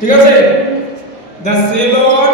ঠিক আছে? The sailor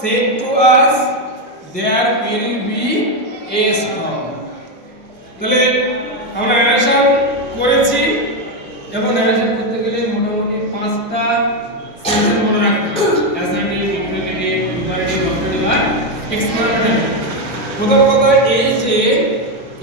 said to us there will be a storm. তাহলে আমরা ন্যারেশন করেছি এবং ন্যারেশন করতে গেলে মোটামুটি 5টা সেন্টেন্স মনে রাখতে হবে। অ্যাসার্টিভ, ইমপ্লিকেটিভ, ইম্পারেটিভ, অবজেক্টিভ আর এক্সপ্লেনেটরি। প্রথম কথা এই যে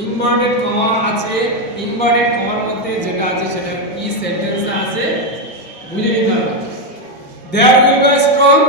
ইনভার্টেড কমা আছে, ইনভার্টেড কমার মধ্যে যেটা আছে সেটা কি সেন্টেন্সে আছে বুঝে নিতে হবে। There will be a storm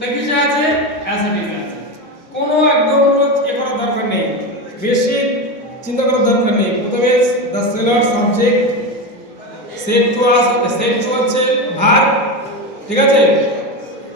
নাকি যে আছে অ্যাসার্টিভ আছে। কোনো একদম এ করার দরকার নেই, বেশি চিন্তা করার দরকার নেই। প্রথমে the sailor subject, said to us, said to হচ্ছে ভার্ব, ঠিক আছে,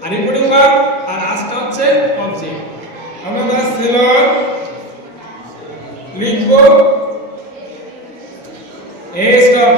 আর রিপোর্টিং ভার্ব, আর আজটা হচ্ছে অবজেক্ট। আমরা the sailor লিখবো এই স্টপ,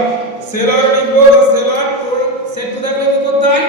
sailor লিখবো, the sailor told, said to থাকলে কি করতে হয়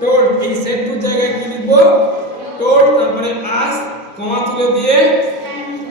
told, এই said to জায়গায় কি লিখবো told, তারপরে us কমা তুলে দিয়ে,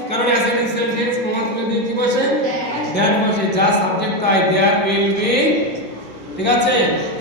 কারণ অ্যাসার্টিভ সেন্টেন্স কমা তুলে দিয়ে কি বসে দ্যাট বসে, যা সাবজেক্ট তাই দেয়ার উইল বি, ঠিক আছে।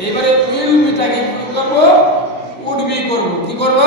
এবারে উইল বিটাকে কি করব উড বি করব, কি করব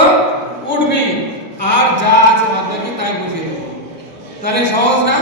উড বি, আর যা আছে বাদবাকি তাই বুঝিয়ে দেব। তাহলে সহজ না?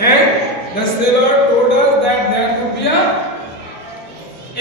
and the sailor told us that there would be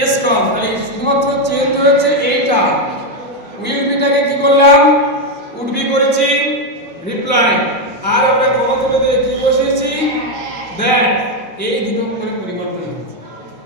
a storm। তাহলে শুধুমাত্র চেঞ্জ হয়েছে এইটা, উইল বিটাকে কি করলাম উড বি করেছি রিপ্লাই, আর আমরা কমা তুলে দিয়ে কি বসিয়েছি দ্যাট, এই দুটো করে পরিবর্তন হচ্ছে।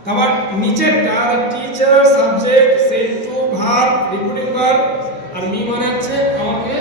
তারপর নিচেরটা teacher subject, said to verb, repeating verb, আর মি মানে হচ্ছে আমাকে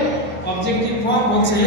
অবজেক্টিভ ফর্ম বলছে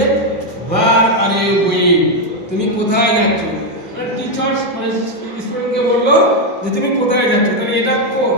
where are you going, তুমি কোথায় যাচ্ছ। মানে টিচার মানে স্টুডেন্টকে বললো যে তুমি কোথায় যাচ্ছ, তাহলে এটা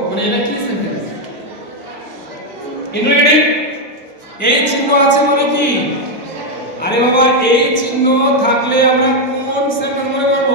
মানে এটা কি সেন্টেন্স ইন্টারোগেটিভ। এই চিহ্ন আছে মানে কি, আরে বাবা এই চিহ্ন থাকলে আমরা কোন সেন্টেন্স মনে করব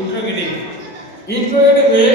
ইন্টারোগেটিভ। ইন্টারোগেটিভে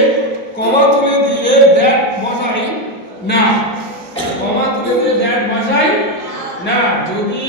কমা তুলে দিয়ে দ্যাট বসাই না, কমা তুলে দিয়ে দ্যাট বসাই না। যদি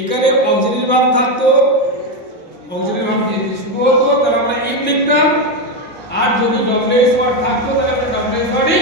এখানে অক্সিলারি ভার্ব থাকতো, অক্সিলারি ভার্ব দিয়ে শুরু হতো তাহলে আমরা ইন লিখতাম, আর যদি ডব্লিউএস ওয়ার্ড থাকতো তাহলে আমরা ডব্লিউএস ওয়ার্ডই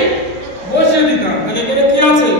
বসিয়ে দিতাম। তাহলে এখানে কি আছে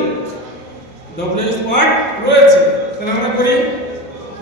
ডব্লিউএস ওয়ার্ড রয়েছে। তাহলে আমরা করি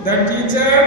দ্য টিচার,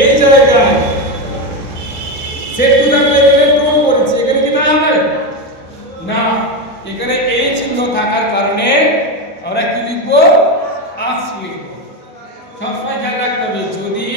এই জায়গায় সেট টু থাকলে এখানে টোন করেছে, এখানে কি তাই হবে না, এখানে এই চিহ্ন থাকার কারণে আমরা কি লিখবো আস লিখবো। সবসময় খেয়াল রাখতে হবে যদি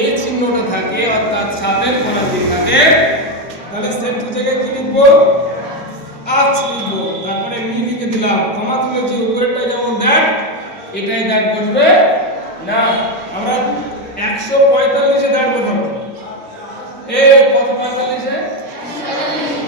এই চিহ্নটা থাকে অর্থাৎ সামনের কোণা দিকে থাকে তাহলে সেট টু জায়গায় কি লিখবো আস লিখবো, তারপরে মি লিখে দিলাম, কমা তুলে যে উপরেরটা যেমন দ্যাট এটাই দ্যাট বসবে না। আমরা 145 এ দ্যাট বসাবো, এ কত 45 এ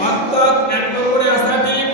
অর্থাৎ 1 নম্বরে অ্যাসার্টিভ,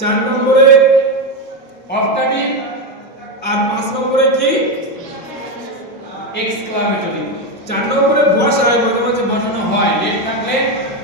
4 নম্বরে অবজেক্টিভ, আর 5 নম্বরে কি এক্সক্লামেটরি। 4 নম্বরে বসাই মাঝে মাঝে বসানো হয়, লেট থাকলে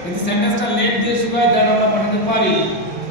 যদি সেন্টেন্সটা লেট দিয়ে শুকায় দ্যাট আমরা পাঠাতে পারি,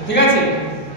ঠিক আছে।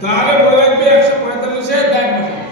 তাহলে মনে রাখবে 145 এ দ্যাট বসাবো।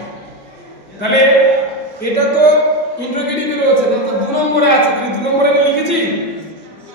তাহলে এটা তো ইন্টারোগেটিভ রয়েছে, তাহলে 2 নম্বরে আছে, তাহলে 2 নম্বরে আমি লিখেছি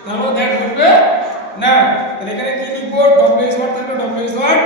তারপর দ্যাট বসবে না। তাহলে এখানে কি লিখবো ডব্লিউএস ওয়ার্ড থাকলে ডব্লিউএস ওয়ার্ড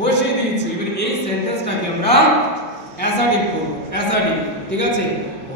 বসিয়ে দিয়েছি। এবার এই সেন্টেন্সটাকে আমরা অ্যাসার্টিভ করব, অ্যাসার্টিভ, ঠিক আছে।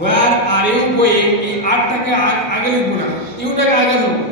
where are you going, এই আরটাকে আগে লিখবো না, ইউটাকে আগে ধরবো,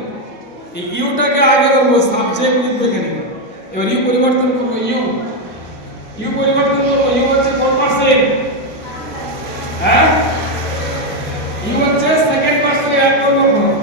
এই ইউটাকে আগে ধরবো, সাবজেক্ট লিখবো এখানে। এবার ইউ পরিবর্তন করব, ইউ পরিবর্তন করব, ইউ হচ্ছে কোন পার্সেন্ট, হ্যাঁ ইউ হচ্ছে সেকেন্ড পার্সেন্ট, এক নম্বর ফর্ম।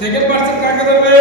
সেকেন্ড পার্সেন্ট কাকে ধরবে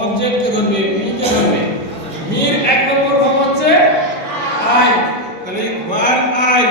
অবজেক্টকে ধরবে, মি কে ধরবে, মির এক নম্বর ফর্ম হচ্ছে আই। তাহলে where I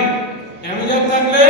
অ্যামিজার থাকলে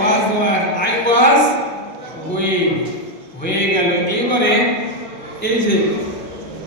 was were, I was going, হয়ে গেল। এইবারে এই যে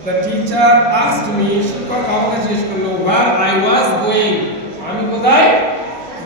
the teacher asked me, শিক্ষক আমাকে জিজ্ঞেস করলো where I was going, আমি কোথায়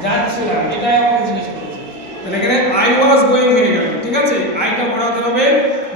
যাচ্ছিলাম, এটাই আমাকে জিজ্ঞেস করেছে। তাহলে এখানে I was going হয়ে গেল, ঠিক আছে। আইটা পড়াতে হবে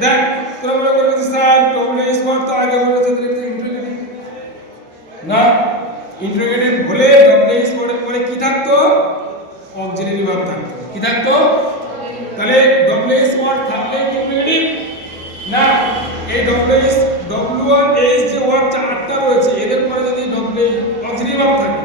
দেখ তোরা মনে করবে যে স্যার ডব্লিউএস ওয়ার্ড তো আগে বলেছে তাহলে ইন্টারোগেটিভ না, ইন্টারোগেটিভ হলে ডব্লিউএস ওয়ার্ডের পরে কি থাকতো অক্সিলারি ভার্ব থাকতো, কি থাকতো। তাহলে ডব্লিউএস ওয়ার্ড থাকলে ইন্টারোগেটিভ না, এই W1H যে ওয়ার্ডটা আটটা রয়েছে এদের পরে যদি অক্সিলারি ভার্ব থাকে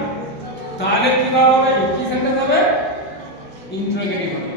তাহলে কি ভাব হবে? কি সেন্টেন্স হবে? ইন্টারোগেটিভ হবে।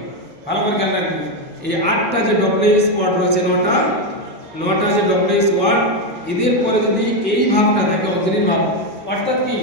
ভালো করে খেয়াল রাখবেন, এই আটটা যে WH ওয়ার্ড রয়েছে, নটা যে WH ওয়ার্ড, এদের পরে যদি এই ভাবটা থাকে অক্সিলারি ভাব, অর্থাৎ কি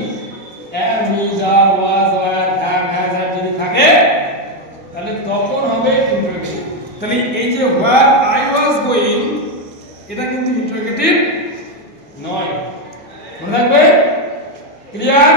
am, is, are, was, were, have, has, had যদি থাকে তাহলে তখন হবে ইন্টারোগেটিভ। তাহলে এই যে where I was going এটা কিন্তু ইন্টারোগেটিভ নয়, মনে রাখবে। ক্লিয়ার?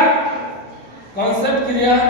Concept clear?